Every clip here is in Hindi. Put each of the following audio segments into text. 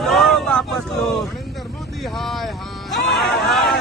वापस लो। नरेंद्र मोदी हाय हाय,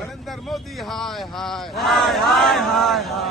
नरेंद्र मोदी हाय हाय,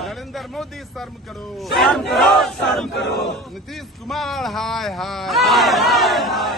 नरेंद्र मोदी शर्म करो, शर्म करो। नीतीश कुमार हाय हाय,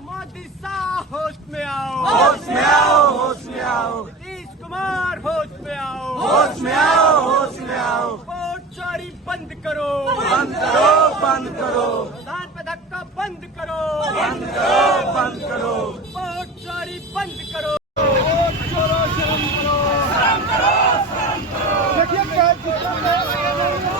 मोदी शाह होश में आओ, होश में आओ, होश में आओ, नीतीश कुमार होश में आओ, होश में आओ, होश में आओ, वोट चोरी बंद करो, बंद करो, बंद करो, दान पे धक्का बंद करो, बंद करो, बंद करो, वोट चोरी बंद करो। वोट चोरो शर्म करो, शर्म करो, शर्म करो। देखिए क्या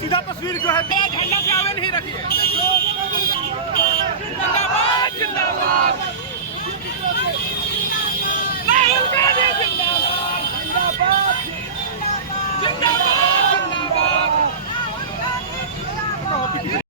सीधा तस्वीर जो है झंडा से आगे नहीं रखिए। जिंदाबाद जिंदाबाद, राहुल गांधी जिंदाबाद, जिंदाबाद जिंदाबाद, जिंदाबाद।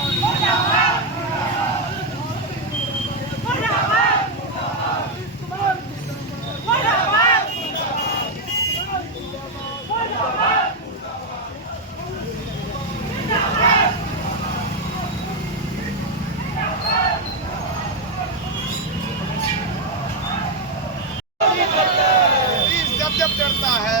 जब डरता है,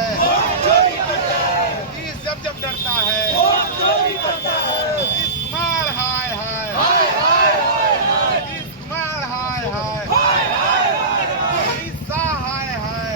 नीतीश जब डरता है, नीतीश कुमार हाय हाय, नीतीश कुमार हाय हाय, अमित शाह हाय हाय,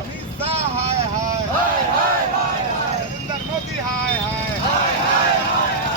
अमित शाह हाय हाय, नरेंद्र मोदी हाय हाय,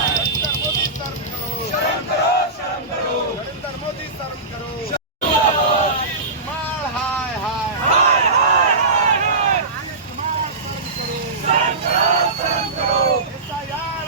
नरेंद्र मोदी शर्म करो, शर्म करो, शर्म करो, नरेंद्र मोदी शर्म करो,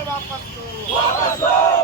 वापस लो,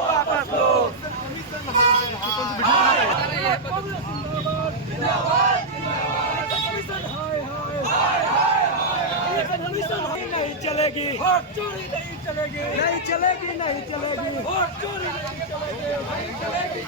वापस लो, कमीशन हाय हाय, नहीं चलेगी, वोट चोरी नहीं चलेगी, नहीं चलेगी, नहीं चलेगी, वोट चोरी नहीं चलेगी, नहीं चलेगी।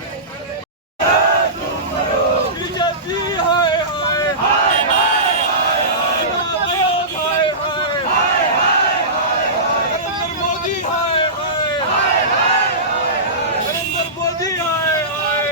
बीजेपी हाय हाय, आयोग हाय हाय, नरेंद्र मोदी हाय हाय, नरेंद्र मोदी हाय हाय,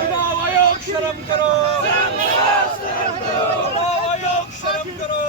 चुनाव आयोग शर्म करो, चुनाव आयोग शर्म करो,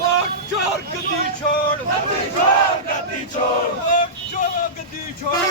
वोट चोर गद्दी छोड़, गद्दी छोड़, वोट चोरो गद्दी छोड़,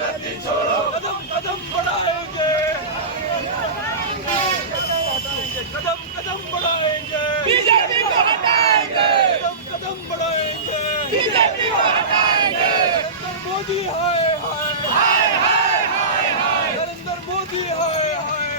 गद्दी छोड़ो, कदम कदम बढ़ाएंगे, कदम कदम बढ़ाएंगे, बीजेपी को हटाएंगे, कदम कदम बढ़ाएंगे, बीजेपी को हटाएंगे। नरेंद्र मोदी हाय हाय, नरेंद्र मोदी हाय हाय,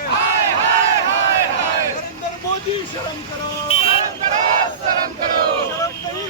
नरेंद्र मोदी शर्म करो, शर्म करो, शर्म करो, शर्म नहीं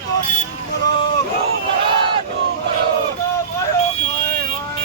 तो करो, चुनाव आयोग हाय हाय,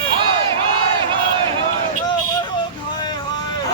चुनाव आयोग हाय हाय,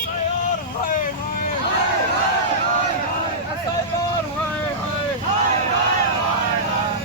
SIR हाय हाय, SIR हाय हाय,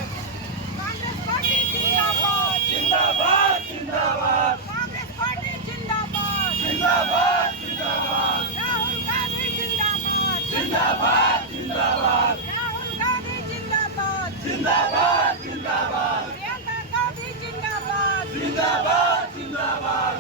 कांग्रेस पार्टी जिंदाबाद, जिंदाबाद जिंदाबाद, कांग्रेस पार्टी जिंदाबाद, जिंदाबाद जिंदाबाद, राहुल गांधी जिंदाबाद, जिंदाबाद जिंदाबाद, राहुल गांधी जिंदाबाद, जिंदाबाद जिंदाबाद, प्रियंका गांधी जिंदाबाद, जिंदाबाद जिंदाबाद,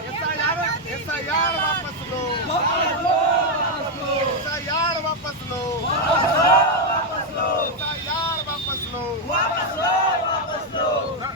SIR वापस लो, SIR वापस लो, SIR वापस लो,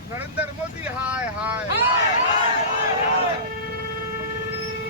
नरेंद्र मोदी हाय हाय,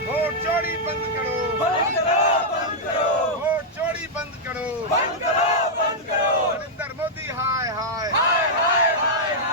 वोट चोरी बंद करो, वोट चोरी बंद करो, नरेंद्र मोदी हाय हाय,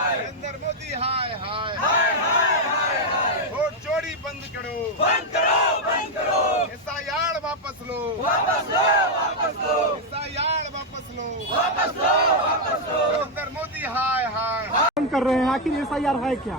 नरेंद्र मोदी हाय हाय, वोट चोरी बंद करो, SIR वापस लो, SIR वापस लो, नरेंद्र मोदी हाय हाय। कर रहे हैं, आखिर SIR है क्या?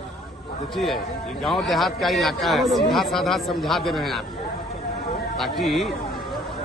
देखिए, ये गांव देहात का इलाका है, सीधा साधा समझा दे रहे हैं आपको, ताकि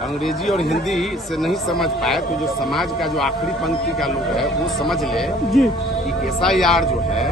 अंग्रेजी और हिंदी से नहीं समझ पाए तो जो समाज का जो आखिरी पंक्ति का लोग है वो समझ ले कि SIR जो है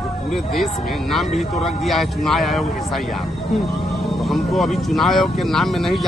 वो पूरे देश में नाम भी तो रख दिया है चुनाव आयोग SIR। तो हमको अभी चुनाव आयोग के नाम में नहीं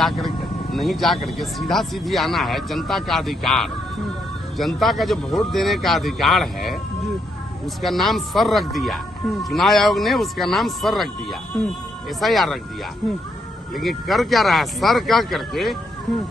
जाकर के सीधा सीधी आना है। जनता का अधिकार, जनता का जो वोट देने का अधिकार है उसका नाम सर रख दिया, चुनाव आयोग ने उसका नाम सर रख दिया, SIR रख दिया। लेकिन कर क्या रहा है, सर कह करके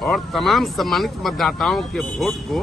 और तमाम सम्मानित मतदाताओं के वोट को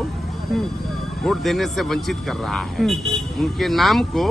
वोट देने से वंचित कर रहा है। उनके नाम को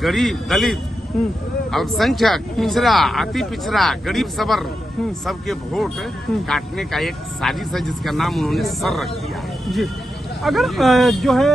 गरीब, दलित, अल्पसंख्यक, पिछड़ा, अति पिछड़ा, गरीब सबर सबके वोट काटने का एक साजिश है जिसका नाम उन्होंने सर रख दिया है। जी, अगर जो है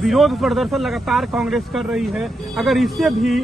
विरोध प्रदर्शन लगातार कांग्रेस कर रही है, अगर इससे भी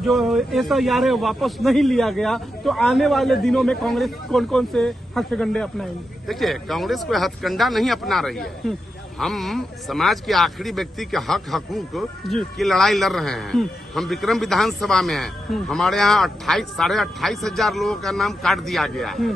जो SIR है वापस नहीं लिया गया तो आने वाले दिनों में कांग्रेस कौन कौन से हथकंडे अपनाएंगे? देखिए, कांग्रेस कोई हथकंडा नहीं अपना रही है। हम समाज के आखिरी व्यक्ति के हकूक की लड़ाई लड़ रहे हैं। हम विक्रम विधानसभा में हैं, हमारे यहाँ 28,500 लोगों का नाम काट दिया गया है।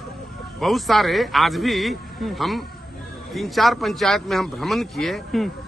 बहुत सारे आज भी हम 3-4 पंचायत में हम भ्रमण किए,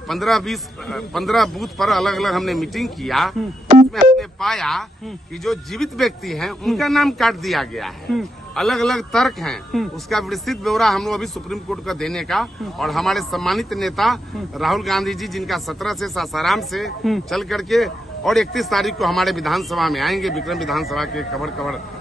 15 बूथ पर अलग अलग हमने मीटिंग किया। उसमें हमने पाया कि जो जीवित व्यक्ति हैं उनका नाम काट दिया गया है। अलग अलग तर्क हैं, उसका विस्तृत ब्यौरा हम लोग अभी सुप्रीम कोर्ट का देने का, और हमारे सम्मानित नेता राहुल गांधी जी जिनका 17 से सासाराम से चल करके और 31 तारीख को हमारे विधानसभा में आएंगे, विक्रम विधानसभा के कवर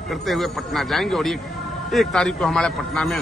करते हुए पटना जाएंगे, और 1 तारीख को हमारे पटना में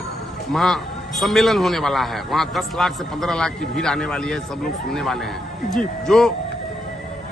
महा सम्मेलन होने वाला है। वहाँ 10 लाख से 15 लाख की भीड़ आने वाली है, सब लोग सुनने वाले हैं। जी, जो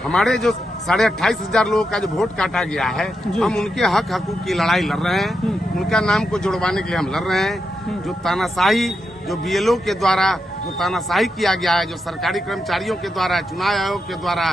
हमारे जो 28,500 लोगों का जो वोट काटा गया है, हम उनके हकूक की लड़ाई लड़ रहे हैं। उनका नाम को जुड़वाने के लिए हम लड़ रहे हैं। जो तानाशाही, जो BLO के द्वारा जो तानाशाही किया गया है, जो सरकारी कर्मचारियों के द्वारा, चुनाव आयोग के द्वारा,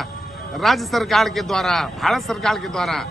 राज्य सरकार के द्वारा, भारत सरकार के द्वारा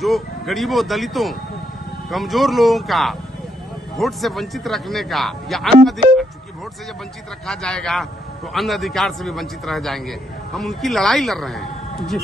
जो गरीबों, दलितों, कमजोर लोगों का वोट से वंचित रखने का या अन्य अधिकार, चूंकि वोट से जब वंचित रखा जाएगा तो अन्य अधिकार से भी वंचित रह जाएंगे। हम उनकी लड़ाई लड़ रहे हैं। जी,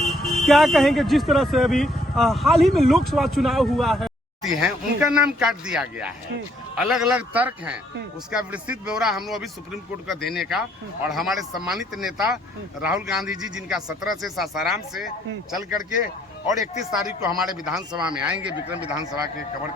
क्या कहेंगे जिस तरह से अभी हाल ही में लोकसभा चुनाव हुआ है, उनका नाम काट दिया गया है। अलग अलग तर्क हैं, उसका विस्तृत ब्यौरा हम लोग अभी सुप्रीम कोर्ट का देने का, और हमारे सम्मानित नेता राहुल गांधी जी जिनका 17 से सासाराम से चल करके और 31 तारीख को हमारे विधानसभा में आएंगे, विक्रम विधानसभा के कवर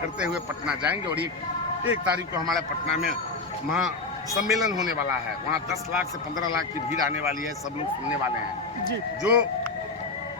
करते हुए पटना जाएंगे, और 1 तारीख को हमारे पटना में महा सम्मेलन होने वाला है। वहाँ 10 लाख से 15 लाख की भीड़ आने वाली है, सब लोग सुनने वाले हैं। जी, जो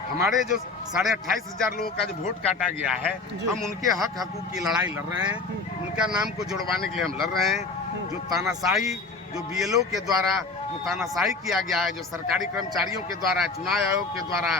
हमारे जो 28,500 लोगों का जो वोट काटा गया है, हम उनके हकूक की लड़ाई लड़ रहे हैं। उनका नाम को जुड़वाने के लिए हम लड़ रहे हैं। जो तानाशाही, जो BLO के द्वारा जो तानाशाही किया गया है, जो सरकारी कर्मचारियों के द्वारा, चुनाव आयोग के द्वारा,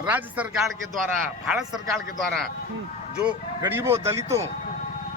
राज्य सरकार के द्वारा, भारत सरकार के द्वारा जो गरीबों, दलितों,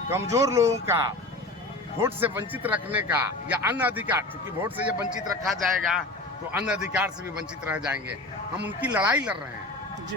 कमजोर लोगों का वोट से वंचित रखने का या अन्य अधिकार, क्योंकि वोट से जब वंचित रखा जाएगा तो अन्य अधिकार से भी वंचित रह जाएंगे। हम उनकी लड़ाई लड़ रहे हैं। जी,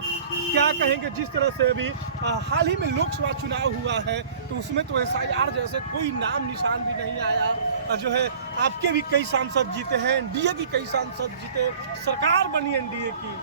क्या कहेंगे जिस तरह से अभी हाल ही में लोकसभा चुनाव हुआ है तो उसमें तो SIR जैसे कोई नाम निशान भी नहीं आया, जो है आपके भी कई सांसद जीते हैं, NDA की कई सांसद जीते, सरकार बनी NDA की।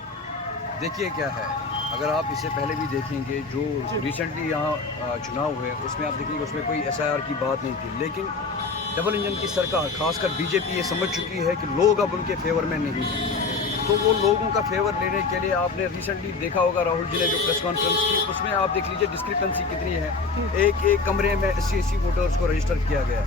देखिए क्या है, अगर आप इससे पहले भी देखेंगे जो रिसेंटली यहाँ चुनाव हुए उसमें आप देखेंगे उसमें कोई SIR की बात नहीं थी, लेकिन डबल इंजन की सरकार खासकर BJP ये समझ चुकी है कि लोग अब उनके फेवर में नहीं हैं, तो वो लोगों का फेवर लेने के लिए आपने रिसेंटली देखा होगा राहुल जी ने जो प्रेस कॉन्फ्रेंस की, उसमें आप देख लीजिए डिस्क्रिपेंसी कितनी है। एक कमरे में SC वोटर्स को रजिस्टर किया गया,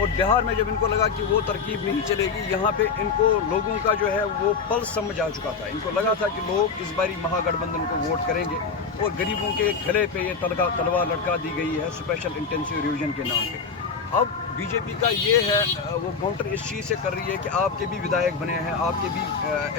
और बिहार में जब इनको लगा कि वो तरकीब नहीं चलेगी, यहाँ पे इनको लोगों का जो है वो पल्स समझ आ चुका था। इनको लगा था कि लोग इस बारी महागठबंधन को वोट करेंगे, और गरीबों के गले पे ये तलवार लटका दी गई है स्पेशल इंटेंसिव रिवीजन के नाम पे। अब BJP का ये है, वो काउंटर इस चीज़ से कर रही है कि आपके भी विधायक बने हैं, आपके भी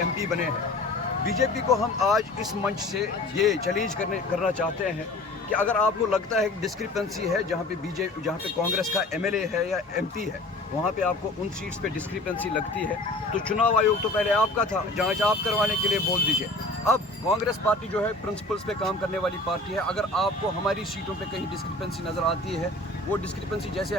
MP बने हैं। BJP को हम आज इस मंच से ये चैलेंज करना चाहते हैं कि अगर आपको लगता है कि डिस्क्रिपेंसी है जहाँ पे कांग्रेस का MLA है या MP है, वहाँ पे आपको उन सीट्स पे डिस्क्रिपेंसी लगती है, तो चुनाव आयोग तो पहले आपका था, जांच आप करवाने के लिए बोल दीजिए। अब कांग्रेस पार्टी जो है प्रिंसिपल्स पे काम करने वाली पार्टी है, अगर आपको हमारी सीटों पे कहीं डिस्क्रिपेंसी नज़र आती है, वो डिस्क्रिपेंसी जैसे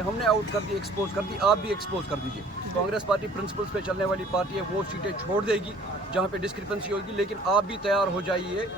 हमने आउट कर दी, एक्सपोज कर दी, आप भी एक्सपोज कर दीजिए। कांग्रेस पार्टी प्रिंसिपल्स पे चलने वाली पार्टी है, वो सीटें छोड़ देगी जहाँ पे डिस्क्रिपेंसी होगी, लेकिन आप भी तैयार हो जाइए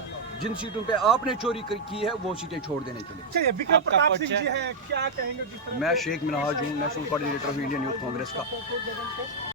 जिन सीटों पे आपने चोरी की है वो सीटें छोड़ देने के लिए। चलिए, विक्रम प्रताप सिंह जी हैं, क्या कहेंगे जिस तरह मैं से- शेख मिनहाज हूँ, नेशनल कोऑर्डिनेटर हूँ इंडियन यूथ कांग्रेस का।